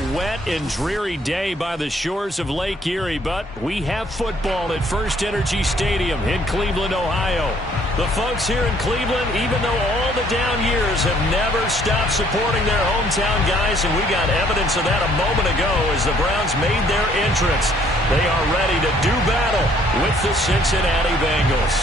a wet and dreary day by the shores of Lake Erie, but we have football at First Energy Stadium in Cleveland, Ohio. The folks here in Cleveland, even though all the down years, have never stopped supporting their hometown guys, and we got evidence of that a moment ago as the Browns made their entrance. They are ready to do battle with the Cincinnati Bengals.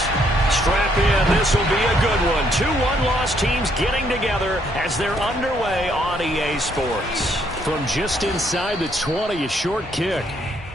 Strap in. This will be a good one. Two one-loss teams getting together as they're underway on EA Sports. From just inside the 20, a short kick.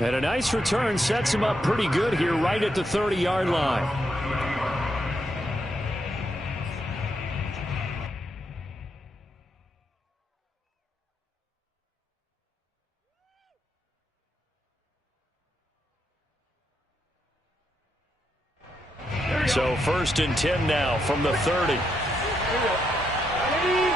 And a nice return sets him up pretty good here right at the 30-yard line. So 1st and 10 now from the 30.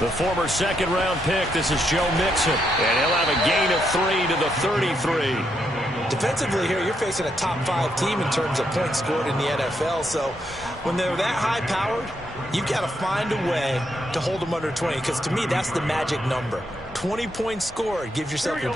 The former second-round pick, this is Joe Mixon. And he'll have a gain of 3 to the 33. Defensively here, you're facing a top 5 team in terms of points scored in the NFL. So when they're that high-powered, you've got to find a way to hold them under 20. Because to me, that's the magic number. 20 points scored, you give yourself your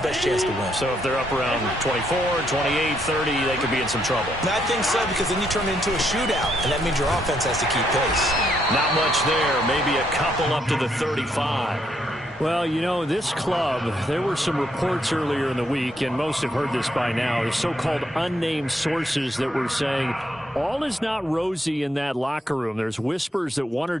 best chance to win. So if they're up around 24, 28, 30, they could be in some trouble. I think so, because then you turn it into a shootout, and that means your offense has to keep pace. Not much there. Maybe a couple up to the 35. Well, you know, this club, there were some reports earlier in the week, and most have heard this by now, the so-called unnamed sources that were saying all is not rosy in that locker room. There's whispers that one or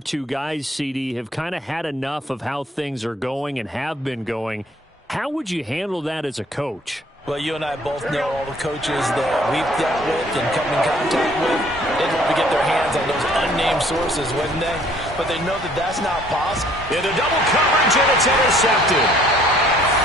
two guys, CD, have kind of had enough of how things are going and have been going. How would you handle that as a coach? Well, you and I both know all the coaches that we've dealt with and come in contact with. They'd love to get their hands on those unnamed sources, wouldn't they? But they know that that's not possible. Into double coverage, and it's intercepted.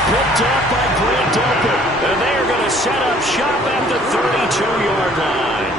Picked off by Grant Delpit. And they are going to set up shop at the 32-yard line.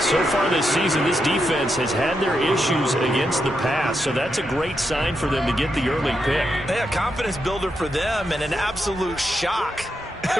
So far this season, this defense has had their issues against the pass, so that's a great sign for them to get the early pick. Yeah, confidence builder for them and an absolute shock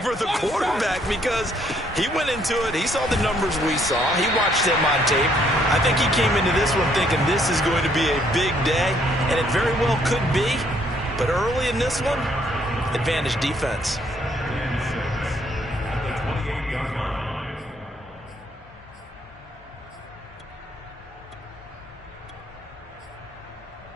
for the quarterback because he went into it. He saw the numbers we saw. He watched them on tape. I think he came into this one thinking this is going to be a big day, and it very well could be. But early in this one, advantage defense.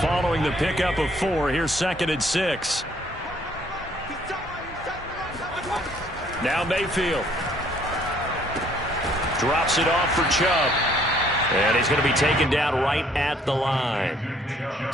Following the pickup of 4, here's 2nd and 6. Now Mayfield. Drops it off for Chubb. And he's going to be taken down right at the line.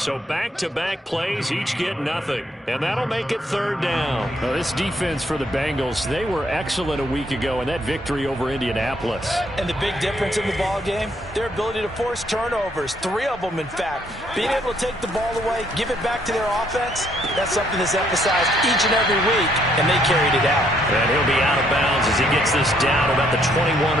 So back-to-back plays, each get nothing. And that'll make it 3rd down. Now, this defense for the Bengals, they were excellent a week ago in that victory over Indianapolis. And the big difference in the ball game, their ability to force turnovers. 3 of them, in fact. Being able to take the ball away, give it back to their offense, that's something that's emphasized each and every week, and they carried it out. And he'll be out of bounds as he gets this down about the 21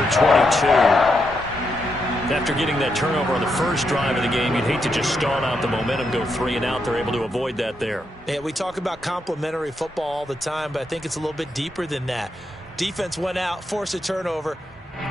or 22. After getting that turnover on the first drive of the game, you'd hate to just stall out the momentum, go 3 and out. They're able to avoid that there. Yeah, we talk about complementary football all the time, but I think it's a little bit deeper than that. Defense went out, forced a turnover,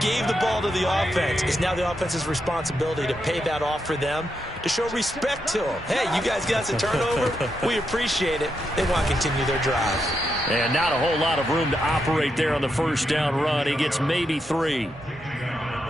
gave the ball to the offense. It's now the offense's responsibility to pay that off for them, to show respect to them. Hey, you guys got us a turnover. We appreciate it. They want to continue their drive. And not a whole lot of room to operate there on the first down run. He gets maybe 3.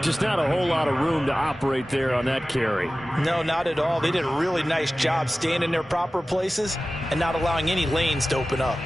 Just not a whole lot of room to operate there on that carry. No, not at all. They did a really nice job staying in their proper places and not allowing any lanes to open up.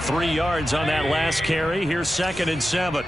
3 yards on that last carry. Here's 2nd and 7.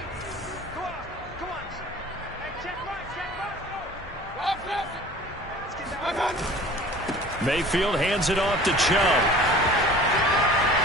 Mayfield hands it off to Chubb.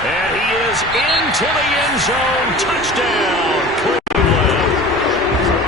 And he is into the end zone. Touchdown, Cleveland.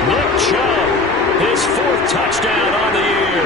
Nick Chubb, his 4th touchdown on the year.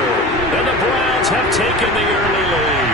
And the Browns have taken the early lead.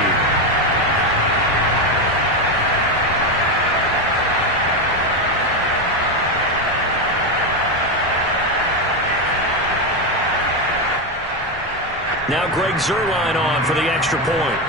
Now Greg Zuerlein on for the extra point.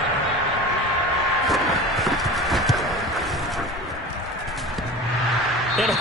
And he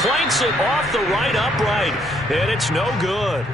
clanks it off the right upright, and it's no good.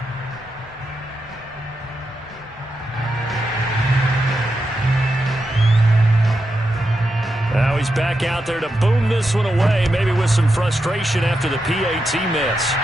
Now he's back out there to boom this one away, maybe with some frustration after the PAT miss.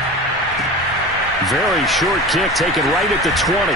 Very short kick taken right at the 20.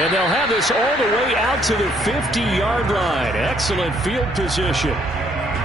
And they'll have this all the way out to the 50-yard line. Excellent field position.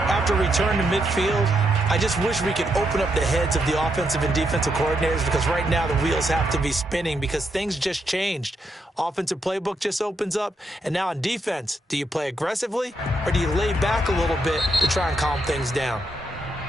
After return to midfield, I just wish we could open up the heads of the offensive and defensive coordinators, because right now the wheels have to be spinning because things just changed. Offensive playbook just opens up, and now on defense, do you play aggressively or do you lay back a little bit to try and calm things down?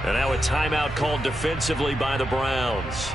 And now a timeout called defensively by the Browns.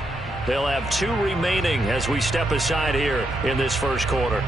They'll have 2 remaining as we step aside here in this first quarter.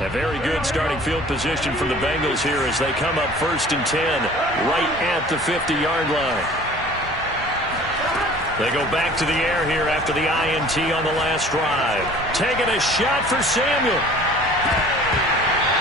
A very good starting field position for the Bengals here as they come up 1st and 10 right at the 50-yard line. They go back to the air here after the INT on the last drive. Taking a shot for Samuel.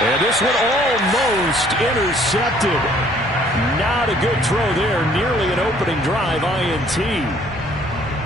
And this one almost intercepted. Not a good throw there. Nearly an opening drive INT.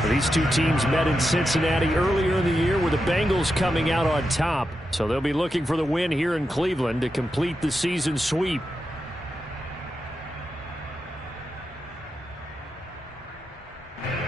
These two teams met in Cincinnati earlier in the year with the Bengals coming out on top. So they'll be looking for the win here in Cleveland to complete the season sweep.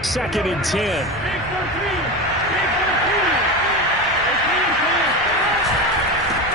Second and 10.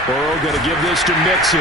Burrow going to give this to Mixon.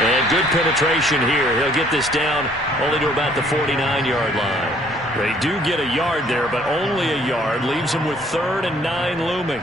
And good penetration here. He'll get this down only to about the 49-yard line. They do get a yard there, but only a yard. Leaves him with 3rd and 9 looming.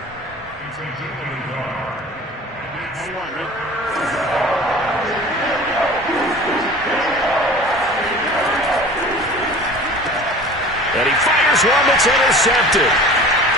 And he fires one that's intercepted.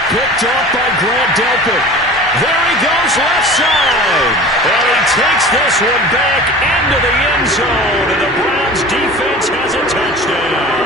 Picked off by Grant Delpit. There he goes left side. And he takes this one back into the end zone. And the Browns defense has a touchdown.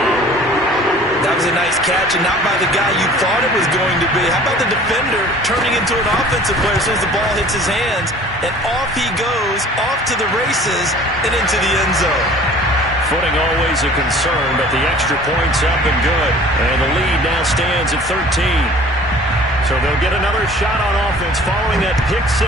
That was a nice catch, and not by the guy you thought it was going to be. How about the defender turning into an offensive player as soon as the ball hits his hands, and off he goes, off to the races, and into the end zone. Footing always a concern, but the extra point's up and good. And the lead now stands at 13. So they'll get another shot on offense following that pick 6,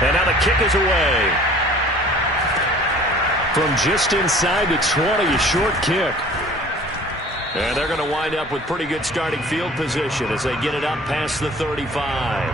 and now the kick is away. From just inside the 20, a short kick. And they're going to wind up with pretty good starting field position as they get it up past the 35.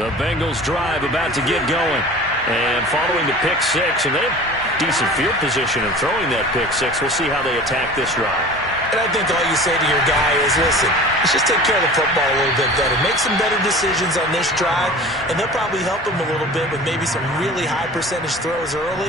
The Bengals drive about to get going. And following the pick 6, and they have decent field position in throwing that pick 6. We'll see how they attack this drive. And I think all you say to your guy is, listen, let's just take care of the football a little bit better. Make some better decisions on this drive, and they'll probably help him a little bit with maybe some really high percentage throws early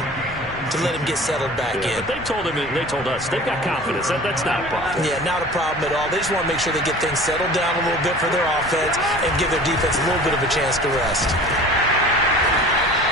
to let him get settled back in. But they told us, they've got confidence. That's not a problem. Yeah, not a problem at all. They just want to make sure they get things settled down a little bit for their offense and give their defense a little bit of a chance to rest.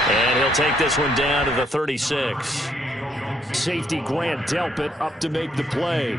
And he'll take this one down to the 36. Safety Grant Delpit up to make the play.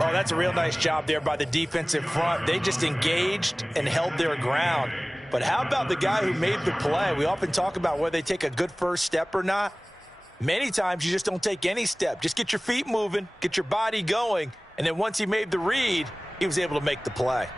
Oh, that's a real nice job there by the defensive front. They just engaged and held their ground. But how about the guy who made the play? We often talk about whether they take a good first step or not. Many times you just don't take any step. Just get your feet moving, get your body going, and then once he made the read, he was able to make the play.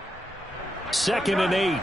2nd and 8.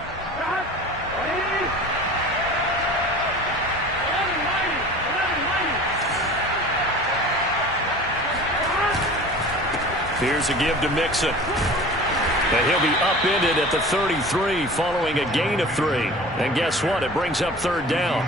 Here's a give to Mixon. And he'll be upended at the 33 following a gain of 3. And guess what? It brings up 3rd down.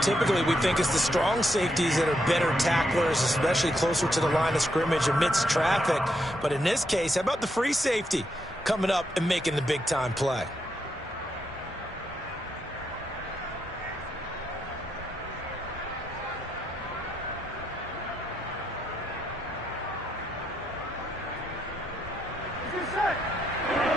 Typically, we think it's the strong safeties that are better tacklers, especially closer to the line of scrimmage amidst traffic. But in this case, how about the free safety coming up and making the big-time play?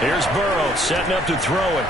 Here's Burrow setting up to throw it.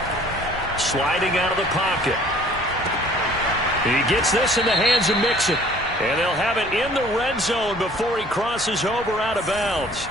sliding out of the pocket. He gets this in the hands of Mixon. And they'll have it in the red zone before he crosses over out of bounds.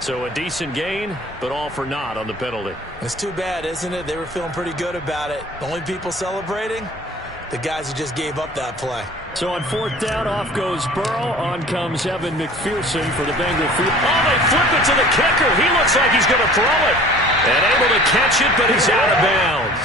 So a decent gain, but all for naught on the penalty. It's too bad, isn't it? They were feeling pretty good about it. The only people celebrating, the guys who just gave up that play. So on fourth down, off goes Burrow. On comes Evan McPherson for the Bengal field. Oh, they flip it to the kicker. He looks like he's going to throw it. And able to catch it, but he's out of bounds.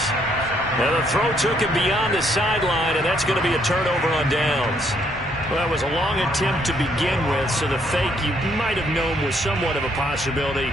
Now the throw took him beyond the sideline, and that's going to be a turnover on downs. Well, that was a long attempt to begin with, so the fake you might have known was somewhat of a possibility.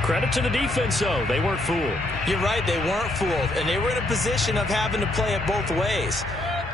Credit to the defense, though. They weren't fooled. You're right, they weren't fooled, and they were in a position of having to play it both ways.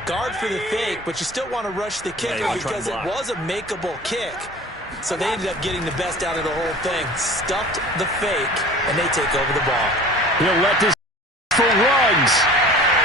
Guard for the fake, but you still want to rush the kicker because it was a makeable kick. So they ended up getting the best out of the whole thing. Stuffed the fake, and they take over the ball. He'll let this for Ruggs.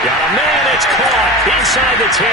Got a man, it's caught inside the 10.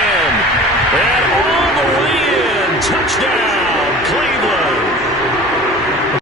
And all the way in. Touchdown, Cleveland.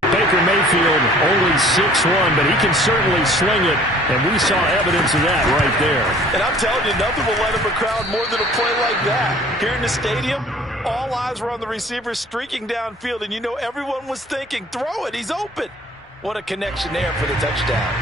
Baker Mayfield only 6'1", but he can certainly sling it, and we saw evidence of that right there. And I'm telling you, nothing will let him a crowd more than a play like that. Here in the stadium, all eyes were on the receiver streaking downfield, and you know everyone was thinking, throw it, he's open. What a connection there for the touchdown.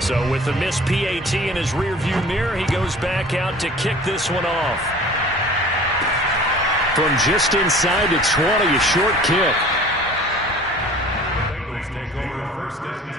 So with the missed PAT in his rearview mirror, he goes back out to kick this one off. From just inside the 20, a short kick. Bengals take over first and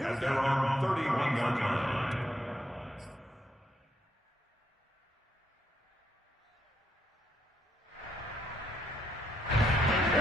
10 at their own 31-yard line.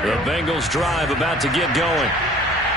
The Bengals drive about to get going.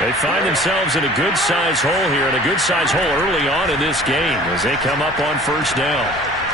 They find themselves in a good-sized hole here, and a good-sized hole early on in this game as they come up on first down.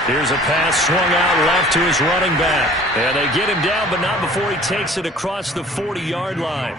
Here's a pass swung out left to his running back. And they get him down, but not before he takes it across the 40-yard line.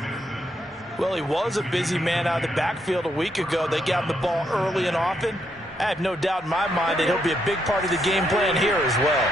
Well, he was a busy man out of the backfield a week ago. They got the ball early and often. I have no doubt in my mind that he'll be a big part of the game plan here as well.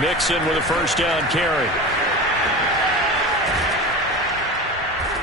Mixon with a first down carry.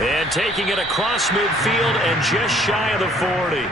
And taking it across midfield and just shy of the 40.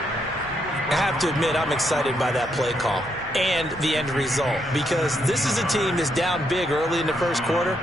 I have to admit, I'm excited by that play call and the end result, because this is a team that's down big early in the first quarter,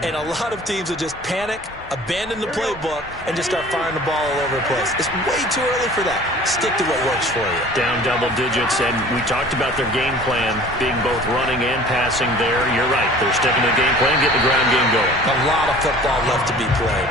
and a lot of teams will just panic, abandon the playbook, and just start firing the ball all over the place. It's way too early for that. Stick to what works for you. Down double digits, and we talked about their game plan being both running and passing there. You're right. They're sticking to the game plan, getting the ground game going. A lot of football left to be played.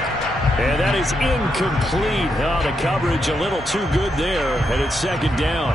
And that is incomplete. Oh, the coverage a little too good there, and it's second down.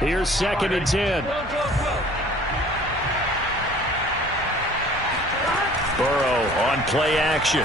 Here's second and 10. Burrow on play action.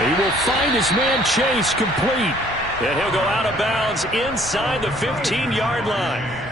He will find his man Chase complete. And he'll go out of bounds inside the 15-yard line.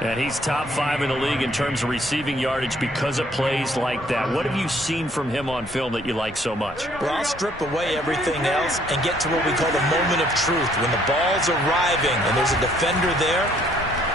And he's top 5 in the league in terms of receiving yardage because of plays like that. What have you seen from him on film that you like so much? Well, I'll strip away everything else and get to what we call the moment of truth. When the ball's arriving and there's a defender there,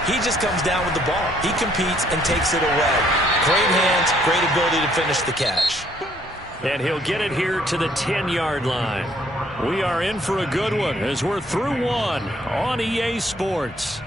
he just comes down with the ball. He competes and takes it away. Great hands, great ability to finish the catch. And he'll get it here to the 10-yard line. We are in for a good one as we're through one on EA Sports.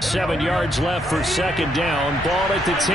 Seven yards left for second down. Ball at the 10.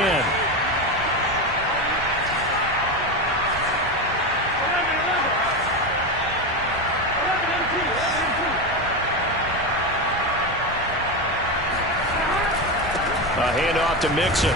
A handoff to Mixon.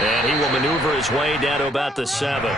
And he will maneuver his way down to about the 7.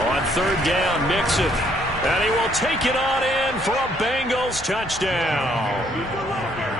On third down, Mixon. And he will take it on in for a Bengals touchdown.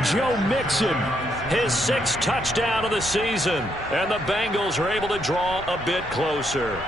Joe Mixon, his 6th touchdown of the season. And the Bengals are able to draw a bit closer.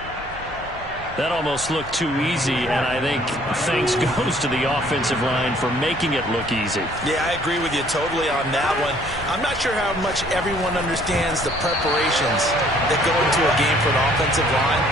That almost looked too easy, and I think thanks goes to the offensive line for making it look easy. Yeah, I agree with you totally on that one. I'm not sure how much everyone understands the preparations that go into a game for an offensive line,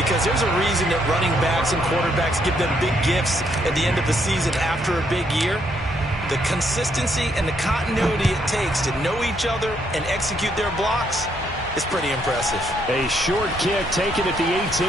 because there's a reason that running backs and quarterbacks give them big gifts at the end of the season after a big year. The consistency and the continuity it takes to know each other and execute their blocks is pretty impressive. A short kick taken at the 18.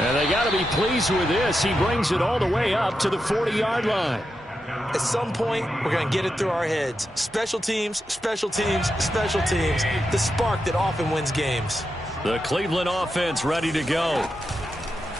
And they got to be pleased with this. He brings it all the way up to the 40-yard line. At some point, we're going to get it through our heads. Special teams, special teams, special teams. The spark that often wins games. The Cleveland offense ready to go.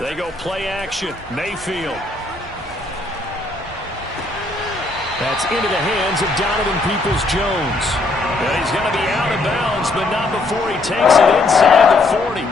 They go play action. Mayfield. That's into the hands of Donovan Peoples-Jones. And he's going to be out of bounds, but not before he takes it inside the 40.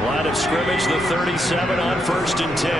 Line of scrimmage, the 37 on 1st and 10.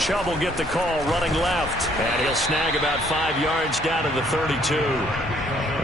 Chubb will get the call running left, and he'll snag about 5 yards down to the 32.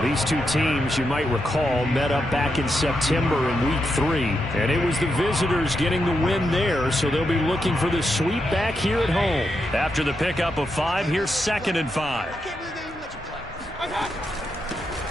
These two teams, you might recall, met up back in September in Week 3, and it was the visitors getting the win there, so they'll be looking for the sweep back here at home. After the pickup of 5, here's 2nd and 5.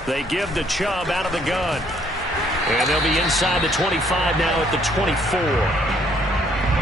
They give the Chubb out of the gun. And they'll be inside the 25 now at the 24.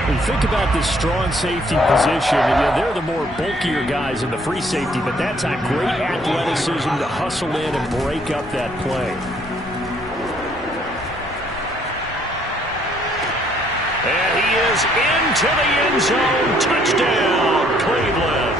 When you think about this strong safety position, they're the more bulkier guys in the free safety, but that time great athleticism to hustle in and break up that play. And he is into the end zone. Touchdown, Cleveland.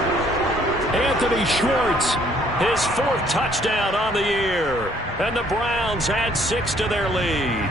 Anthony Schwartz. His 4th touchdown on the year. And the Browns add 6 to their lead.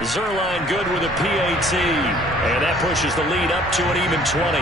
Zerline good with a PAT. And that pushes the lead up to an even 20.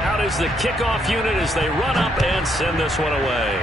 Out is the kickoff unit as they run up and send this one away.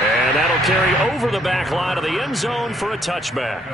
And that'll carry over the back line of the end zone for a touchback.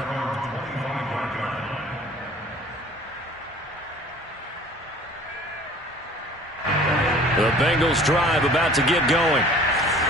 The Bengals drive about to get going.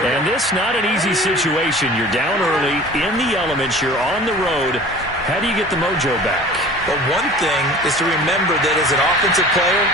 And this not an easy situation. You're down early, in the elements, you're on the road. How do you get the mojo back? Well, one thing is to remember that as an offensive player,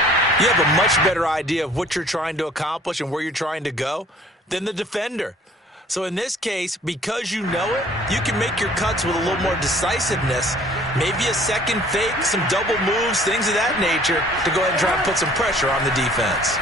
you have a much better idea of what you're trying to accomplish and where you're trying to go than the defender. So in this case, because you know it, you can make your cuts with a little more decisiveness, maybe a second fake, some double moves, things of that nature, to go ahead and try and put some pressure on the defense.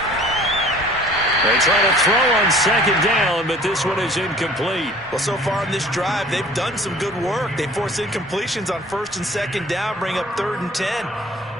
They try to throw on 2nd down, but this one is incomplete. Well, so far in this drive, they've done some good work. They force incompletions on 1st and 2nd down, bring up 3rd and 10.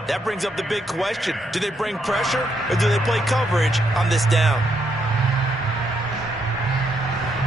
That brings up the big question. Do they bring pressure, or do they play coverage on this down?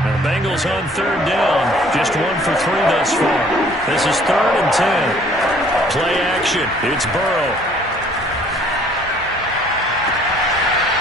The Bengals on 3rd down. Just 1 for 3 thus far. This is 3rd and 10. Play action. It's Burrow.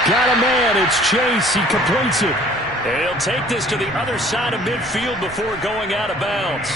Got a man. It's Chase. He completes it. And he'll take this to the other side of midfield before going out of bounds.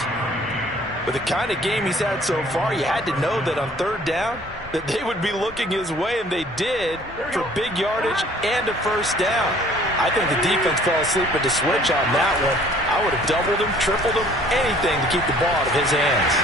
With the kind of game he's had so far, you had to know that on 3rd down, that they would be looking his way, and they did, for big yardage and a 1st down. I think the defense fell asleep at the switch on that one. I would have doubled him, tripled him, anything to keep the ball out of his hands.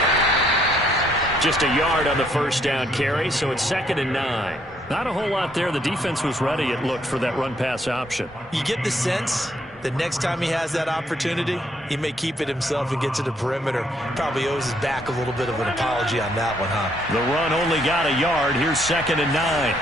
Just a yard on the 1st down carry, so it's 2nd and 9. Not a whole lot there. The defense was ready, it looked, for that run-pass option. You get the sense that next time he has that opportunity, he may keep it himself and get to the perimeter. Probably owes his back a little bit of an apology on that one, huh? The run only got a yard. Here's 2nd and 9.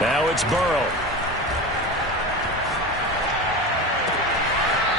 Now it's Burrow.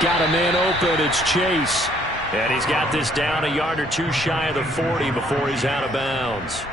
Got a man open. It's Chase. And he's got this down a yard or 2 shy of the 40 before he's out of bounds.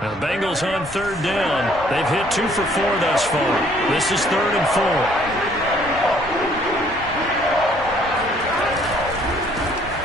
Now the Bengals on 3rd down. They've hit 2 for 4 thus far. This is 3rd and 4.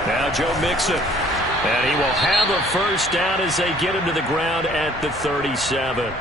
Now Joe Mixon. And he will have a 1st down as they get him to the ground at the 37.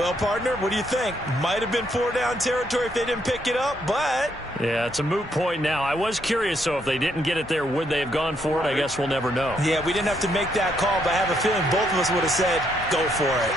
Well, partner, what do you think? Might have been 4-down territory if they didn't pick it up, but... Yeah, it's a moot point now. I was curious, so if they didn't get it there, would they have gone for it? I guess we'll never know. Yeah, we didn't have to make that call, but I have a feeling both of us would have said, go for it.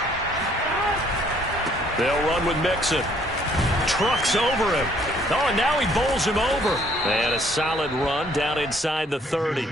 They'll run with Mixon. Trucks over him. Oh, and now he bowls him over. And a solid run down inside the 30.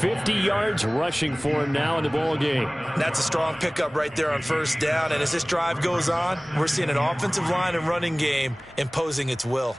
50 yards rushing for him now in the ball game. That's a strong pickup right there on first down. And as this drive goes on, we're seeing an offensive line and running game imposing its will.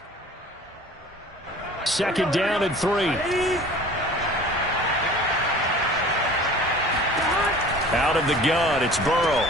2nd down and 3. Out of the gun, it's Burrow.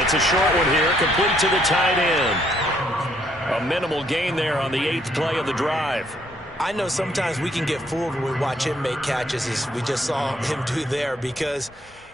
It's a short one here, complete to the tight end. A minimal gain there on the 8th play of the drive. I know sometimes we can get fooled when we watch him make catches, as we just saw him do there, because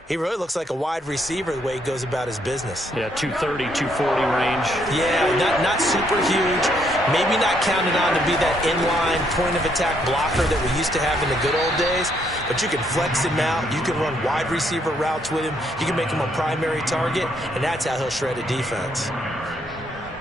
he really looks like a wide receiver the way he goes about his business. Yeah, 230, 240 range. Yeah, not super huge. Maybe not counted on to be that inline point-of-attack blocker that we used to have in the good old days, but you can flex him out. You can run wide receiver routes with him. You can make him a primary target, and that's how he'll shred a defense.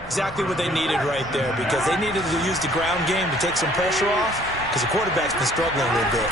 Exactly what they needed right there, because they needed to use the ground game to take some pressure off, because the quarterback's been struggling a little bit.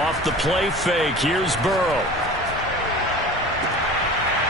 Off the play fake, here's Burrow.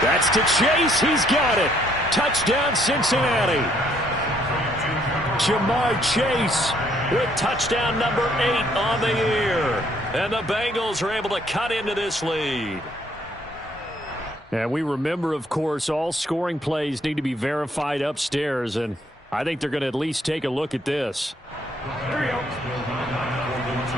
That's to Chase, he's got it. Touchdown Cincinnati. Jamar Chase with touchdown number 8 on the year. And the Bengals are able to cut into this lead. And we remember, of course, all scoring plays need to be verified upstairs, and I think they're going to at least take a look at this.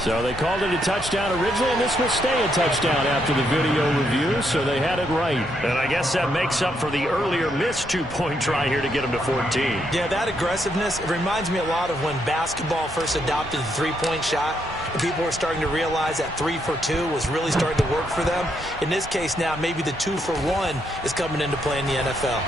So they called it a touchdown originally, and this will stay a touchdown after the video review, so they had it right. And I guess that makes up for the earlier missed 2-point try here to get them to 14. Yeah, that aggressiveness, it reminds me a lot of when basketball first adopted the three-point shot, and people were starting to realize that 3 for 2 was really starting to work for them. In this case now, maybe the 2 for 1 is coming into play in the NFL.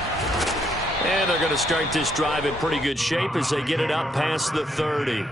And they're going to start this drive in pretty good shape as they get it up past the 30.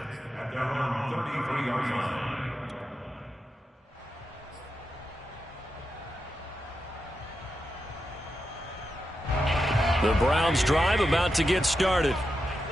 The Browns drive about to get started.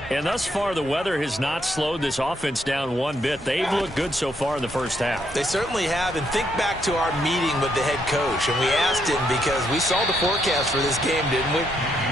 And thus far, the weather has not slowed this offense down one bit. They've looked good so far in the first half. They certainly have. And think back to our meeting with the head coach. And we asked him, because we saw the forecast for this game, didn't we?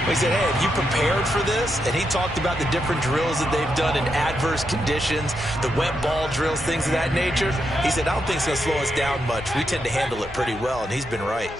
We said, hey, have you prepared for this? And he talked about the different drills that they've done in adverse conditions, the wet ball drills, things of that nature. He said, I don't think it's going to slow us down much. We tend to handle it pretty well, and he's been right.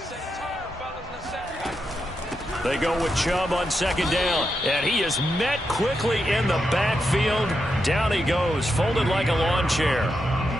They go with Chubb on 2nd down, and he is met quickly in the backfield. Down he goes, folded like a lawn chair.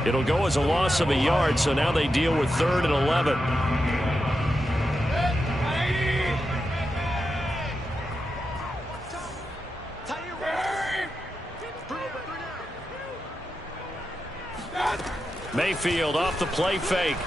It'll go as a loss of a yard, so now they deal with 3rd and 11. Mayfield off the play fake.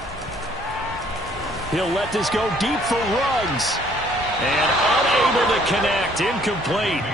He'll let this go deep for Ruggs. And unable to connect, incomplete.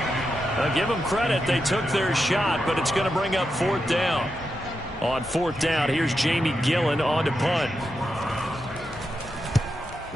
Give them credit, they took their shot, but it's going to bring up 4th down. On 4th down, here's Jamie Gillen on to punt.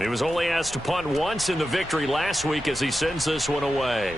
He was only asked to punt once in the victory last week as he sends this one away.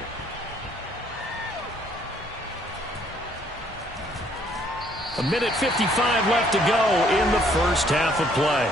A minute 55 left to go in the first half of play.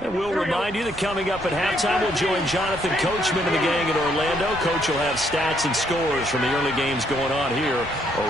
And we'll remind you that coming up at halftime, we'll join Jonathan Coachman and the gang in Orlando. Coach will have stats and scores from the early games going on here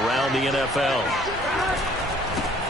around the NFL.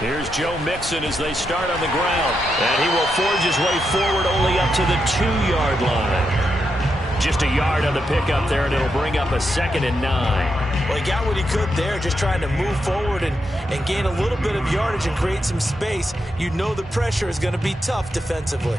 Here's Joe Mixon as they start on the ground. And he will forge his way forward only up to the 2-yard line. Just a yard on the pickup there, and it'll bring up a 2nd and 9. Well, he got what he could there, just trying to move forward and gain a little bit of yardage and create some space. You know the pressure is going to be tough defensively.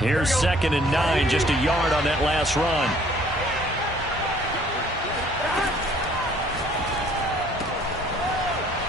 Here's 2nd and 9, just a yard on that last run.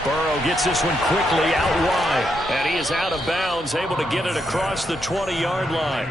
Burrow gets this one quickly out wide, and he is out of bounds, able to get it across the 20-yard line.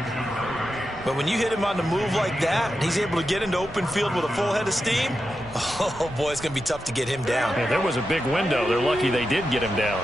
But when you hit him on the move like that, and he's able to get into open field with a full head of steam, oh, boy, it's going to be tough to get him down. Yeah, there was a big window. They're lucky they did get him down.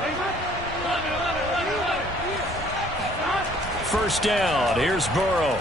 First down. Here's Burrow.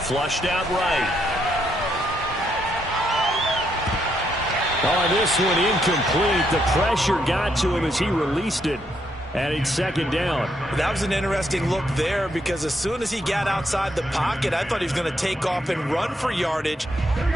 Flushed out right. Oh, this one incomplete. The pressure got to him as he released it. And it's second down. That was an interesting look there because as soon as he got outside the pocket, I thought he was going to take off and run for yardage.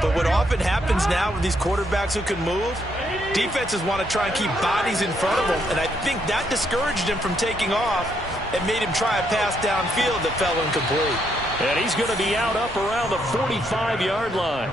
But what often happens now with these quarterbacks who can move, defenses want to try and keep bodies in front of them. And I think that discouraged him from taking off and made him try a pass downfield that fell incomplete. And he's going to be out up around the 45-yard line.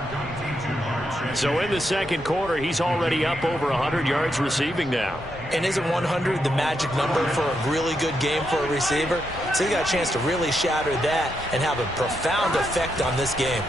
So in the second quarter, he's already up over 100 yards receiving now. And isn't 100 the magic number for a really good game for a receiver? So he got a chance to really shatter that and have a profound effect on this game.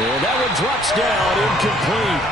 And that one drops down, incomplete.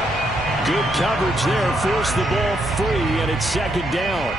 Good coverage there, forced the ball free, and it's second down.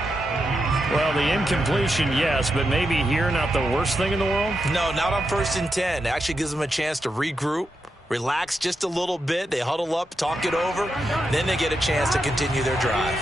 Well, the incompletion, yes, but maybe here not the worst thing in the world? No, not on 1st and 10. It actually gives them a chance to regroup, relax just a little bit. They huddle up, talk it over. Then they get a chance to continue their drive.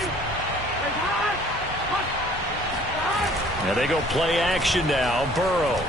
Now they go play action now. Burrow.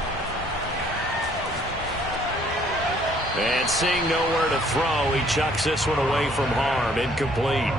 And seeing nowhere to throw, he chucks this one away from harm. Incomplete.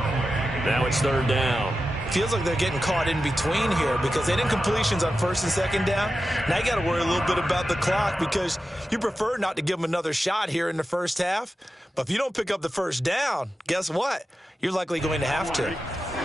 Now it's third down. Feels like they're getting caught in between here because they didn't completions on 1st and 2nd down. Now you got to worry a little bit about the clock because you prefer not to give them another shot here in the first half. But if you don't pick up the first down, guess what? You're likely going to have to.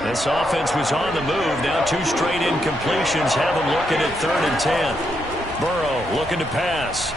This offense was on the move. Now 2 straight incompletions have them looking at 3rd and 10. Burrow looking to pass.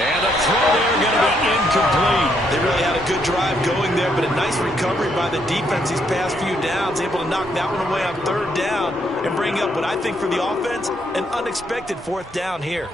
And the throw there going to be incomplete. They really had a good drive going there, but a nice recovery by the defense these past few downs, able to knock that one away on 3rd down and bring up what I think for the offense, an unexpected 4th down here.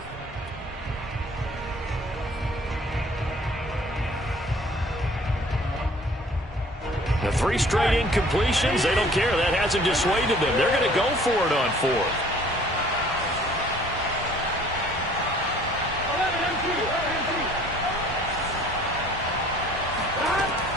The 3 straight incompletions, they don't care. That hasn't dissuaded them. They're going to go for it on 4th.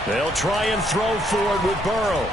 They'll try and throw forward with Burrow.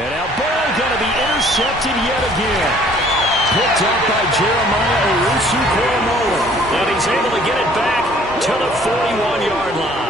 And now Burrow going to be intercepted yet again. Picked up by Jeremiah Owusu-Koramoah. And he's able to get it back to the 41-yard line.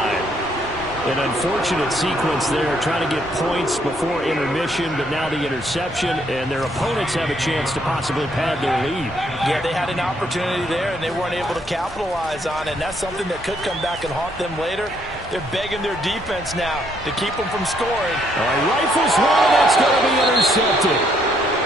An unfortunate sequence there, trying to get points before intermission, but now the interception, and their opponents have a chance to possibly pad their lead. Yeah, they had an opportunity there, and they weren't able to capitalize on it, and that's something that could come back and haunt them later. They're begging their defense now to keep them from scoring. Rifles one, that's going to be intercepted.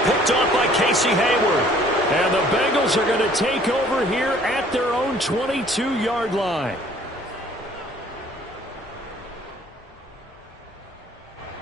Picked off by Casey Hayward. And the Bengals are going to take over here at their own 22-yard line.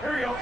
Here we go.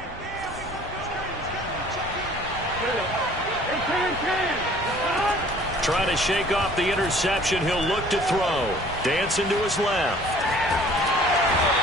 Trying to shake off the interception. He'll look to throw. Dancing to his left.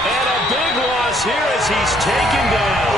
And a big loss here as he's taken down.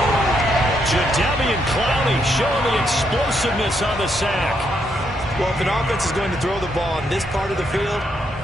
Jadeveon Clowney showing the explosiveness on the sack. Well, if an offense is going to throw the ball on this part of the field,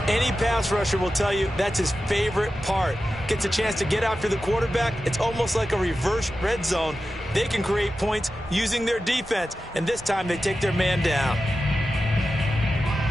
any pass rusher will tell you that's his favorite part. Gets a chance to get after the quarterback. It's almost like a reverse red zone. They can create points using their defense, and this time they take their man down.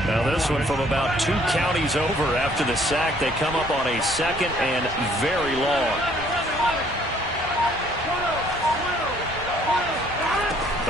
Now this one from about 2 counties over after the sack. They come up on a 2nd and very long.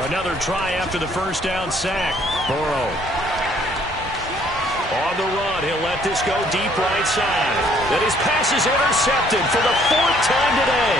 Another try after the first down sack. Burrow. On the run, he'll let this go deep right side. Then his pass is intercepted for the 4th time today.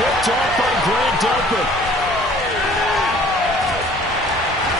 Picked off by Grant Delpit.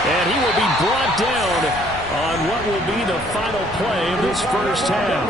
And he will be brought down on what will be the final play of this first half.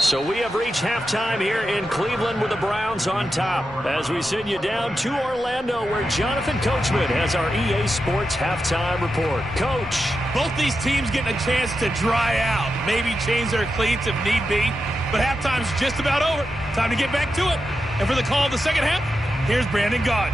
So we have reached halftime here in Cleveland with the Browns on top. As we send you down to Orlando where Jonathan Coachman has our EA Sports halftime report. Coach. Both these teams getting a chance to dry out, maybe change their cleats if need be. But halftime's just about over. Time to get back to it. And for the call of the second half, here's Brandon Gaudin.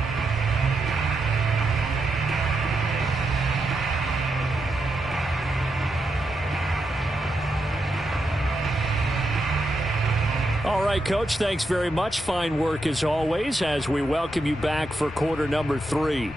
right, Coach, thanks very much. Fine work as always as we welcome you back for quarter number 3.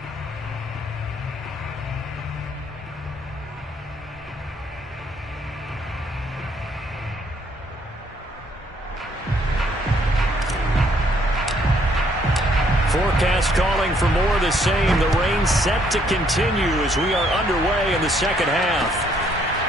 Forecast calling for more of the same. The rain set to continue as we are underway in the second half.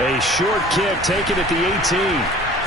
A short kick taken at the 18.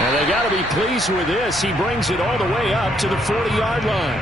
And they got to be pleased with this. He brings it all the way up to the 40-yard line.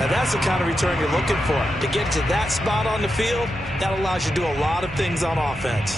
Now that's the kind of return you're looking for. To get to that spot on the field, that allows you to do a lot of things on offense.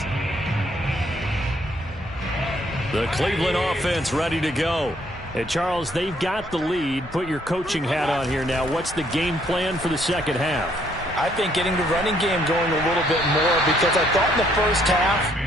The Cleveland offense ready to go. Hey, Charles, they've got the lead. Put your coaching hat on here now. What's the game plan for the second half? I think getting the running game going a little bit more, because I thought in the first half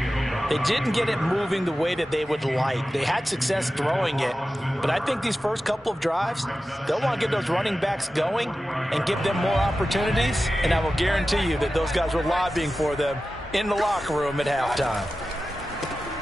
they didn't get it moving the way that they would like. They had success throwing it, but I think these first couple of drives, they'll want to get those running backs going and give them more opportunities, and I will guarantee you that those guys were lobbying for them in the locker room at halftime.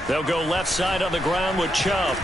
They'll go left side on the ground with Chubb.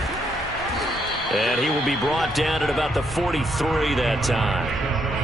And he will be brought down at about the 43 that time.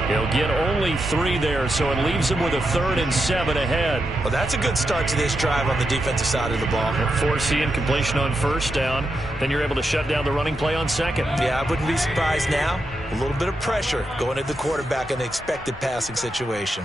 He'll get only 3 there, so it leaves him with a 3rd and 7 ahead. Well, that's a good start to this drive on the defensive side of the ball. Force the incompletion on first down. Then you're able to shut down the running play on second. Yeah, I wouldn't be surprised now. A little bit of pressure going at the quarterback in the expected passing situation.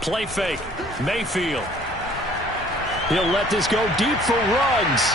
Play fake. Mayfield. He'll let this go deep for Ruggs.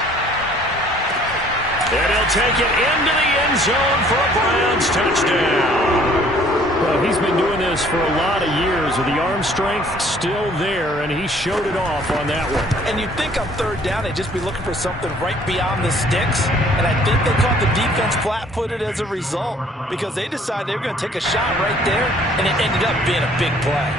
And he'll take it into the end zone for a Browns touchdown. Well, he's been doing this for a lot of years with the arm strength still there, and he showed it off on that one. And you'd think on third down they'd just be looking for something right beyond the sticks, and I think they caught the defense flat-footed as a result, because they decided they were going to take a shot right there, and it ended up being a big play.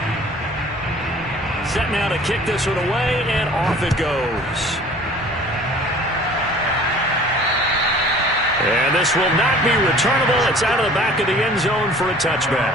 Set now to kick this one away, and off it goes. And this will not be returnable. It's out of the back of the end zone for a touchback.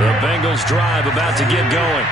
The Bengals drive about to get going.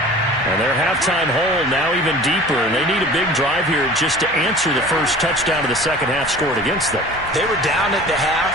And their halftime hole now even deeper, and they need a big drive here just to answer the first touchdown of the second half scored against them. They were down at the half.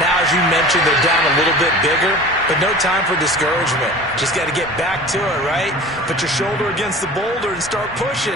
Now, as you mentioned, they're down a little bit bigger, but no time for discouragement. Just got to get back to it, right? Put your shoulder against the boulder and start pushing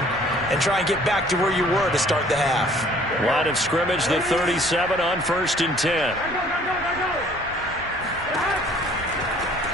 and try and get back to where you were to start the half. Line of scrimmage, the 37 on 1st and 10.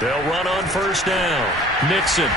They'll run on first down. Nixon.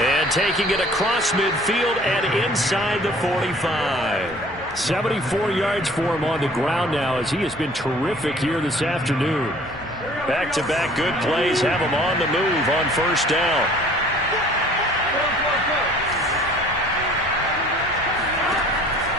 And taking it across midfield and inside the 45. 74 yards for him on the ground now as he has been terrific here this afternoon. Back-to-back good plays have him on the move on first down.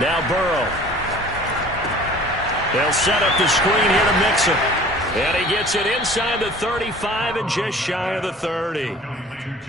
Now Burrow. They'll set up the screen here to Mixon. And he gets it inside the 35 and just shy of the 30.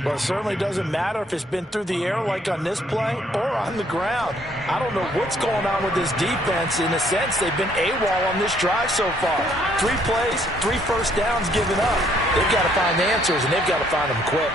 Well, it certainly doesn't matter if it's been through the air like on this play or on the ground. I don't know what's going on with this defense. In a sense, they've been AWOL on this drive so far. 3 plays, 3 first downs given up. They've got to find the answers, and they've got to find them quick.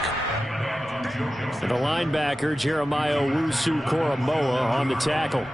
And the linebacker, Jeremiah Owusu-Koramoah, on the tackle.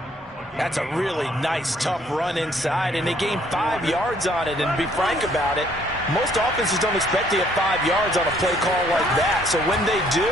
That's a really nice, tough run inside, and they gained 5 yards on it. And to be frank about it, most offenses don't expect to get 5 yards on a play call like that. So when they do,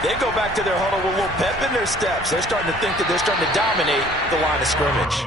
they go back to their huddle with a little pep in their steps. They're starting to think that they're starting to dominate the line of scrimmage.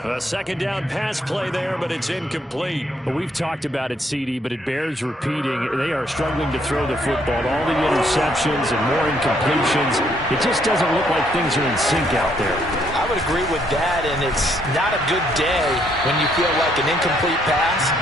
A second down pass play there, but it's incomplete. Well, we've talked about it, CD, but it bears repeating. They are struggling to throw the football. All the interceptions and more incompletions. It just doesn't look like things are in sync out there. I would agree with that, and it's not a good day when you feel like an incomplete pass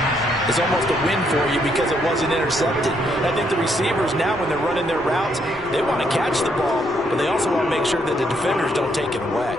is almost a win for you because it wasn't intercepted. And I think the receivers now, when they're running their routes, they want to catch the ball, but they also want to make sure that the defenders don't take it away.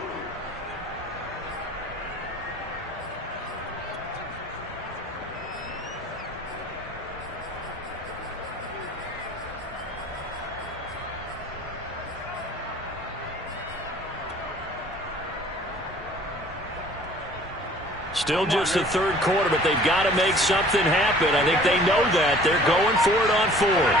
Still just the third quarter, but they've got to make something happen. I think they know that. They're going for it on fourth.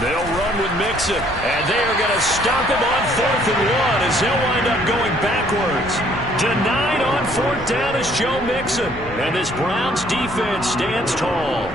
They'll run with Mixon, and they are going to stop him on 4th and 1 as he'll wind up going backwards. Denied on 4th down is Joe Mixon, and this Browns defense stands tall.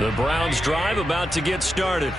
The Browns drive about to get started.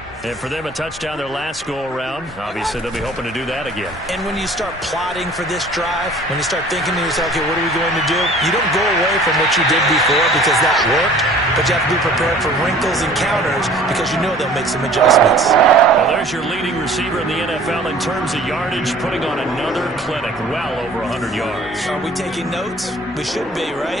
And for them, a touchdown their last go-around. Obviously, they'll be hoping to do that again. And when you start plotting for this drive, when you start thinking to yourself, okay, what are we going to do? You don't go away from what you did before because that worked, but you have to be prepared for wrinkles and counters because you know they'll make some adjustments. Well, there's your leading receiver in the NFL in terms of yardage, putting on another clinic, well over 100 yards. Are we taking notes? We should be, right?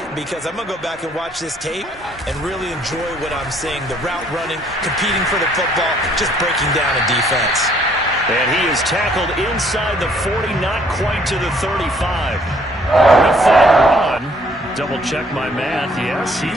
Because I'm going to go back and watch this tape and really enjoy what I'm seeing. The route running, competing for the football, just breaking down a defense. And he is tackled inside the 40, not quite to the 35. With that run, double check my math, yes, he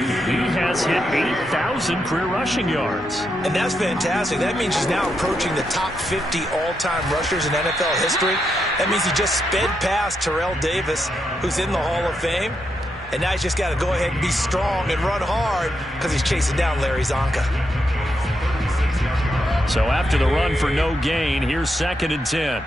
has hit 8,000 career rushing yards. And that's fantastic. That means he's now approaching the top 50 all-time rushers in NFL history. That means he just sped past Terrell Davis, who's in the Hall of Fame. And now he's just got to go ahead and be strong and run hard because he's chasing down Larry Zonka. So after the run for no gain, here's 2nd and 10.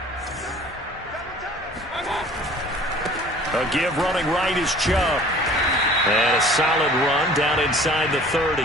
A give running right is Chubb. And a solid run down inside the 30.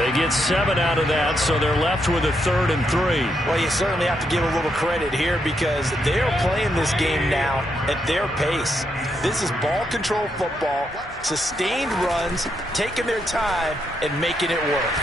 They get 7 out of that, so they're left with a 3rd and 3. Well, you certainly have to give a little credit here because they're playing this game now at their pace. This is ball control football, sustained runs, taking their time, and making it work.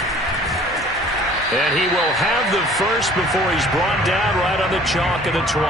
And he will have the first before he's brought down right on the chalk of the 20.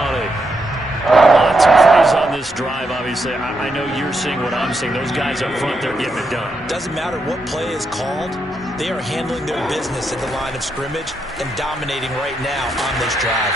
Lots of praise on this drive, obviously. I know you're seeing what I'm seeing. Those guys up front, they're getting it done. Doesn't matter what play is called. They are handling their business at the line of scrimmage and dominating right now on this drive.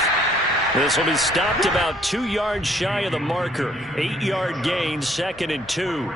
This will be stopped about 2 yards shy of the marker. 8-yard gain, 2nd and 2.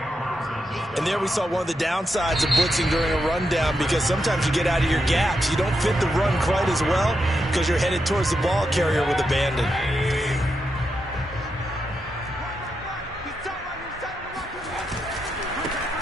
And there we saw one of the downsides of blitzing during a rundown because sometimes you get out of your gaps. You don't fit the run quite as well because you're headed towards the ball carrier with abandon.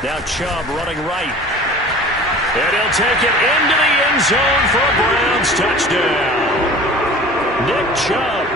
Now Chubb running right. And he'll take it into the end zone for a Browns touchdown. Nick Chubb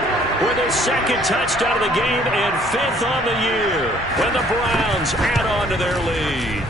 with his 2nd touchdown of the game and 5th on the year. When the Browns add on to their lead.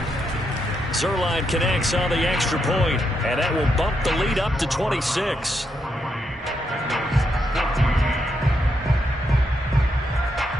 Zerline connects on the extra point, and that will bump the lead up to 26.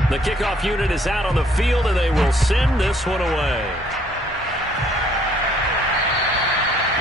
The kickoff unit is out on the field, and they will send this one away.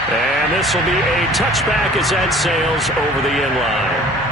And this will be a touchback as that sails over the end line.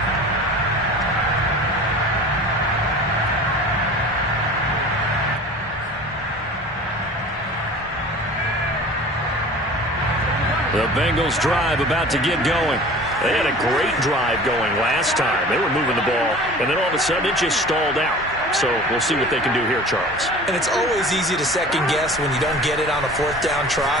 The Bengals drive about to get going. They had a great drive going last time. They were moving the ball, and then all of a sudden it just stalled out. So we'll see what they can do here, Charles. And it's always easy to second guess when you don't get it on a 4th down try.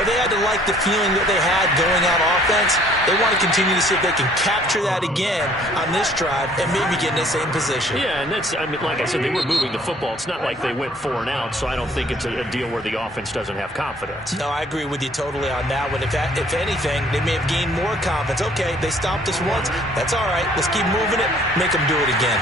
But they had to like the feeling that they had going on offense. They want to continue to see if they can capture that again on this drive and maybe get in the same position. Yeah, and that's, I mean, like I said, they were moving the football. It's not like they went 4 and out, so I don't think it's a deal where the offense doesn't have confidence. No, I agree with you totally on that one. If anything, they may have gained more confidence. Okay, they stopped us once. That's all right. Let's keep moving it. Make them do it again.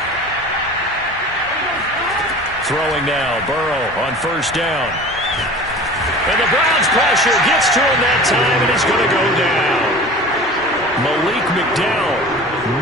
Throwing now, Burrow on 1st down. And the Browns pressure gets to him that time, and he's going to go down. Malik McDowell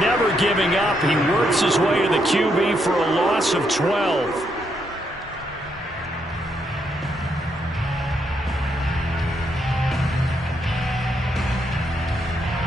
never giving up. He works his way to the QB for a loss of 12.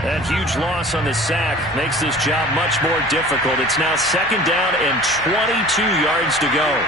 That huge loss on the sack makes this job much more difficult. It's now 2nd down and 22 yards to go.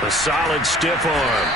A solid stiff arm.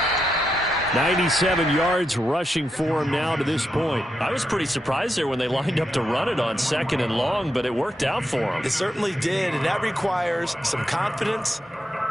97 yards rushing for him now to this point. I was pretty surprised there when they lined up to run it on 2nd and long, but it worked out for him. It certainly did, and that requires some confidence,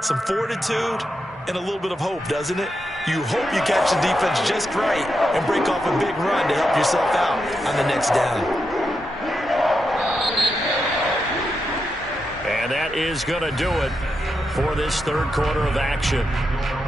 some fortitude, and a little bit of hope, doesn't it? You hope you catch the defense just right and break off a big run to help yourself out on the next down. And that is going to do it for this third quarter of action.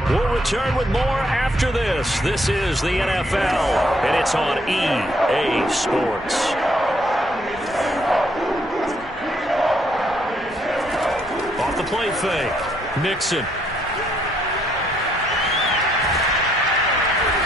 We'll return with more after this. This is the NFL, and it's on EA Sports. Off the play fake, Mixon.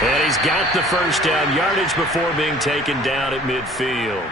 And he's got the first down, yardage before being taken down at midfield.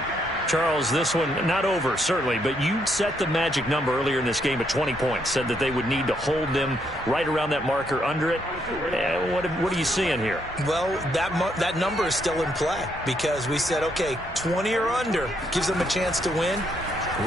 Charles, this one not over, certainly, but you set the magic number earlier in this game at 20 points, said that they would need to hold them right around that marker under it. What are you seeing here? Well, that number is still in play because we said, okay, 20 or under gives them a chance to win.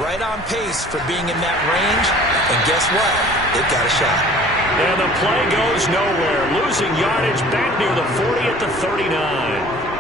Right on pace for being in that range, and guess what? They've got a shot. And the play goes nowhere, losing yardage back near the 40 at the 39.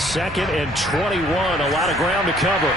Second and 21, a lot of ground to cover.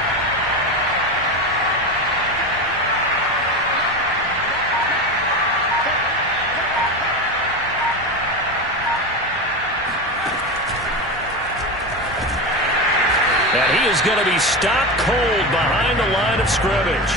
And he is going to be stopped cold behind the line of scrimmage.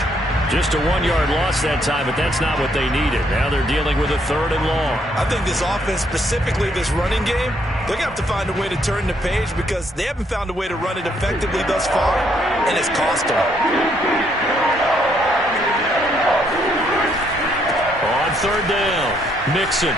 Just a 1-yard loss that time, but that's not what they needed. Now they're dealing with a 3rd and long. I think this offense, specifically this running game, they're going to have to find a way to turn the page because they haven't found a way to run it effectively thus far, and it's cost them. On 3rd down, Mixon.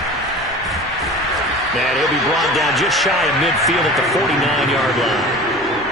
And he'll be brought down just shy of midfield at the 49-yard line.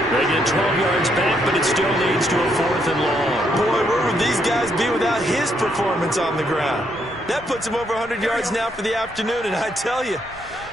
They get 12 yards back, but it still leads to a 4th and long. Boy, where would these guys be without his performance on the ground? That puts him over 100 yards now for the afternoon, and I tell you,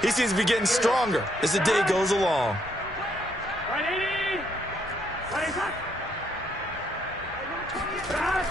he seems to be getting stronger as the day goes along.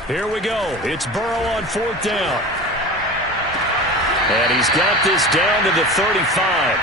Here we go. It's Burrow on 4th down. And he's got this down to the 35.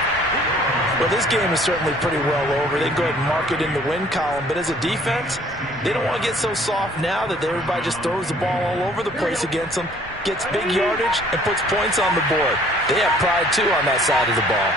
Well, this game is certainly pretty well over. They go ahead and mark it in the win column. But as a defense, they don't want to get so soft now that everybody just throws the ball all over the place against them, gets big yardage, and puts points on the board. They have pride, too, on that side of the ball.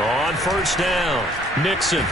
On 1st down, Mixon.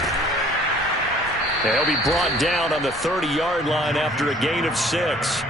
They'll be brought down on the 30-yard line after a gain of 6.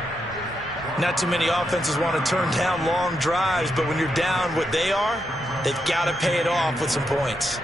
Not too many offenses want to turn down long drives, but when you're down what they are, they've got to pay it off with some points.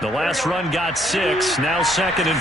The last run got 6, now 2nd and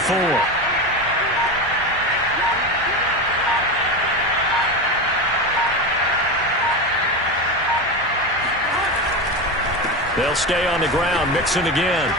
4. They'll stay on the ground, Mixon again.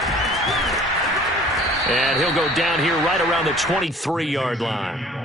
And he'll go down here right around the 23-yard line.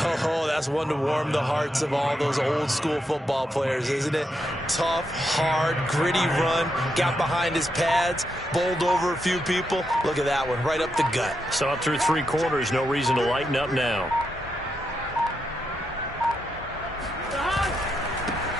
Oh, that's one to warm the hearts of all those old-school football players, isn't it? Tough, hard, gritty run, got behind his pads, bowled over a few people. Look at that one, right up the gut. So up through 3 quarters, no reason to lighten up now.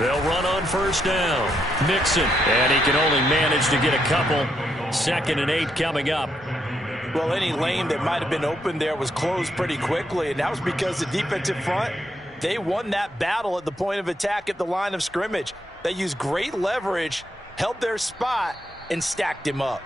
They'll run on 1st down. Mixon, and he can only manage to get a couple. 2nd and 8 coming up. Well, any lane that might have been open there was closed pretty quickly, and that was because the defensive front, they won that battle at the point of attack at the line of scrimmage. They used great leverage, held their spot, and stacked him up.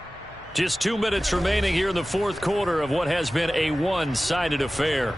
Just 2 minutes remaining here in the 4th quarter of what has been a one-sided affair.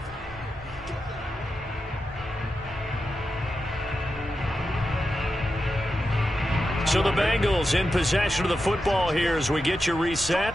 So the Bengals in possession of the football here as we get you reset.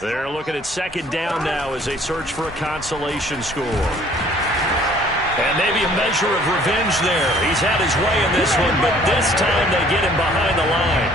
They're looking at 2nd down now as they search for a consolation score. And maybe a measure of revenge there. He's had his way in this one, but this time they get him behind the line.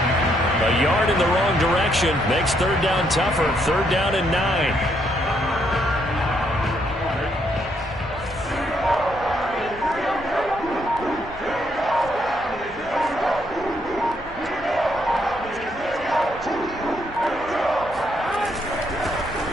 A yard in the wrong direction makes 3rd down tougher. 3rd down and 9.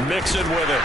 Mixon with it.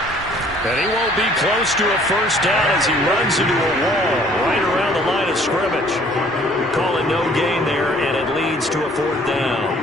And he won't be close to a 1st down as he runs into a wall right around the line of scrimmage. We call it no gain there, and it leads to a 4th down.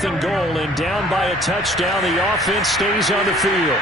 4th and goal, and down by a touchdown. The offense stays on the field.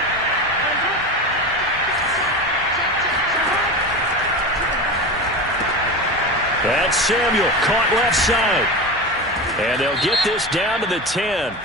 That's Samuel, caught left side. And they'll get this down to the 10.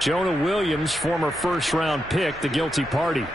Jonah Williams, former first-round pick, the guilty party.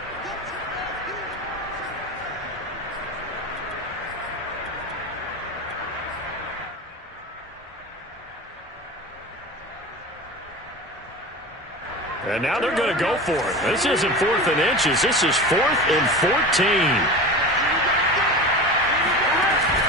And now they're going to go for it. This isn't 4th and inches. This is 4th and 14.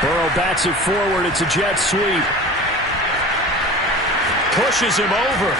Burrow bats it forward. It's a jet sweep. Pushes him over.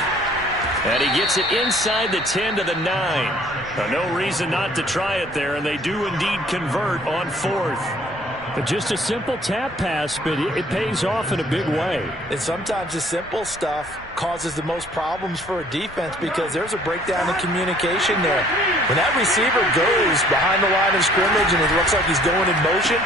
And he gets it inside the 10 to the 9. No reason not to try it there, and they do indeed convert on 4th. But just a simple tap pass, but it pays off in a big way. And sometimes the simple stuff causes the most problems for a defense because there's a breakdown in communication there. When that receiver goes behind the line of scrimmage and it looks like he's going in motion,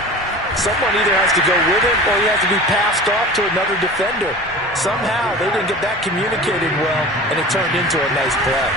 someone either has to go with him or he has to be passed off to another defender. Somehow they didn't get that communicated well, and it turned into a nice play.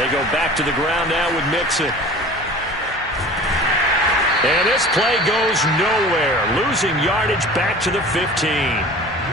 They go back to the ground now with Mixon. And this play goes nowhere, losing yardage back to the 15.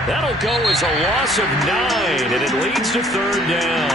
That'll go as a loss of 9, and it leads to 3rd down.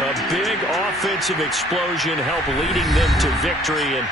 A big offensive explosion helped leading them to victory, and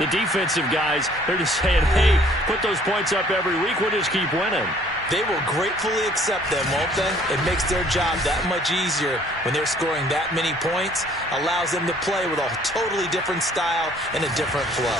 the defensive guys, they're just saying, hey, put those points up every week, we'll just keep winning. They will gratefully accept them, won't they? It makes their job that much easier when they're scoring that many points. Allows them to play with a totally different style and a different flow.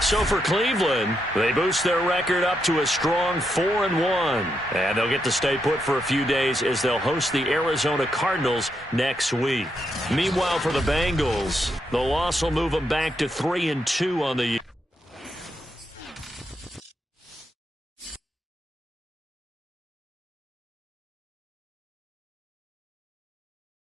So for Cleveland, they boost their record up to a strong 4-1. And they'll get to stay put for a few days as they'll host the Arizona Cardinals next week. Meanwhile, for the Bengals, the loss will move them back to 3-2 on the year.